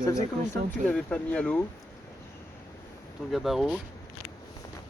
Ça faisait combien de temps que tu l'avais pas mis à l'eau, ton gabarreau?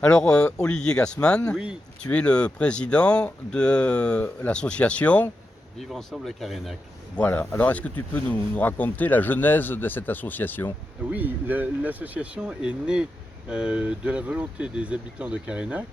Alors, Olivier Gassman, Oui, tu es le président de l'association. vivre ensemble à Carénac. Voilà. Alors, est-ce que tu peux nous raconter la genèse de cette association? Oui, l'association est née de la volonté des habitants de Carénac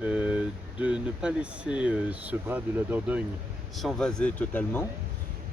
de ne pas laisser ce bras de la Dordogne s'envaser totalement.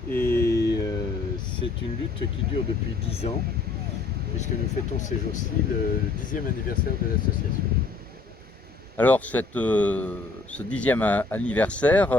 Et c'est une lutte qui dure depuis 10 ans, puisque nous fêtons ces jours-ci le 10e anniversaire de l'association. Alors, ce 10e anniversaire,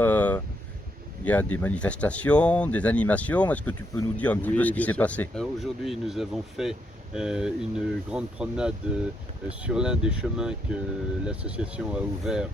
il y a des manifestations, des animations. Est-ce que tu peux nous dire un petit peu ce qui bien s'est sûr. passé? Alors, aujourd'hui, nous avons fait une grande promenade sur l'un des chemins que l'association a ouvert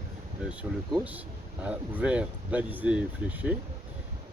sur le Causse, a ouvert, balisé et fléché.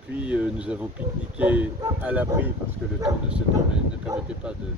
Puis nous avons pique-niqué à l'abri parce que le temps ne permettait pas de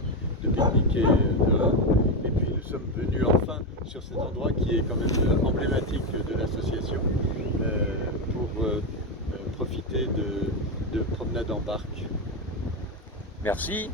pique-niquer dehors. Et puis nous sommes venus enfin sur cet endroit qui est quand même emblématique de l'association pour profiter de promenades en barque. Merci.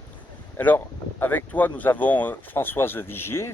Alors, avec toi, nous avons Françoise Vigier.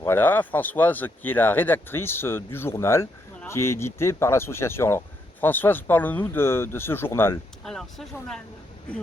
Voilà, Françoise qui est la rédactrice du journal, Voilà. qui est édité par l'association. Alors, Françoise, parle-nous de ce journal. Alors, ce journal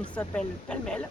s'appelle Pêle-mêle.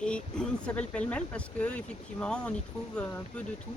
Et il s'appelle Pêle-mêle parce qu'effectivement, on y trouve un peu de tout.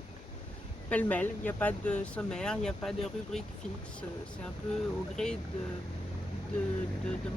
Pêle-mêle, il n'y a pas de sommaire, il n'y a pas de rubrique fixe. C'est un peu au gré de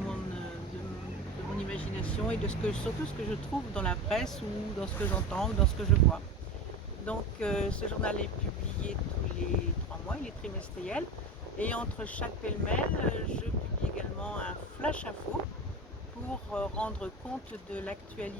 mon imagination et surtout ce que je trouve dans la presse ou dans ce que j'entends ou dans ce que je vois. Donc, ce journal est publié tous les 3 mois, il est trimestriel. Et entre chaque pêle-mêle, je publie également un flash info pour rendre compte de l'actualité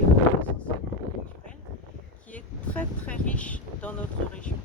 essentiellement culturelle qui est très très riche dans notre région.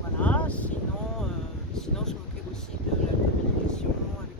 Voilà, sinon je m'occupe aussi de la communication avec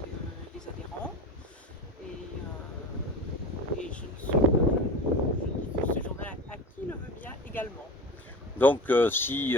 les adhérents et je diffuse ce journal à qui le veut bien également. Donc, si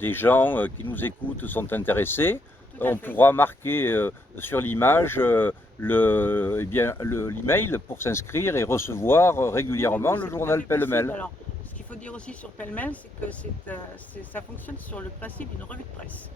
des gens qui nous écoutent sont intéressés, on fait. pourra marquer sur l'image l'email pour s'inscrire et recevoir régulièrement Oui, le c'est tout à journal fait possible. Pêle-mêle. Alors, ce qu'il faut dire aussi sur Pêle-mêle, c'est que ça fonctionne sur le principe d'une revue de presse.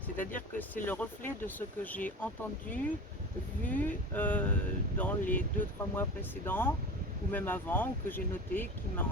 C'est-à-dire que c'est le reflet de ce que j'ai entendu, vu dans les 2-3 mois précédents, ou même avant, ou que j'ai noté, qui manque.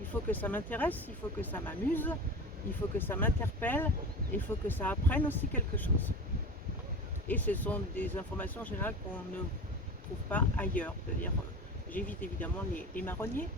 Il faut que ça m'intéresse, il faut que ça m'amuse, il faut que ça m'interpelle, il faut que ça apprenne aussi quelque chose. Et ce sont des informations en général qu'on ne trouve pas ailleurs. C'est-à-dire, j'évite évidemment les marronniers.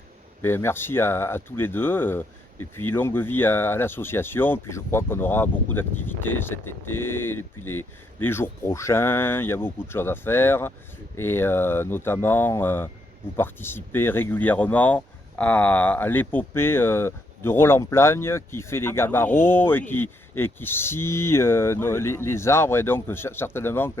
Bien, merci à tous les deux. Et puis longue vie à l'association. Et puis je crois qu'on aura beaucoup d'activités cet été. Et puis les jours prochains, il y a beaucoup de choses à faire. Et notamment, vous participez régulièrement à l'épopée de Roland Plagne qui fait les gabarreaux oui. et qui scie les arbres. Et donc certainement que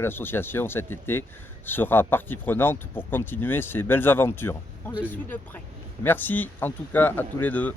l'association cet été sera partie prenante pour continuer ces belles aventures. On le suit de près. Merci en tout cas à tous les deux.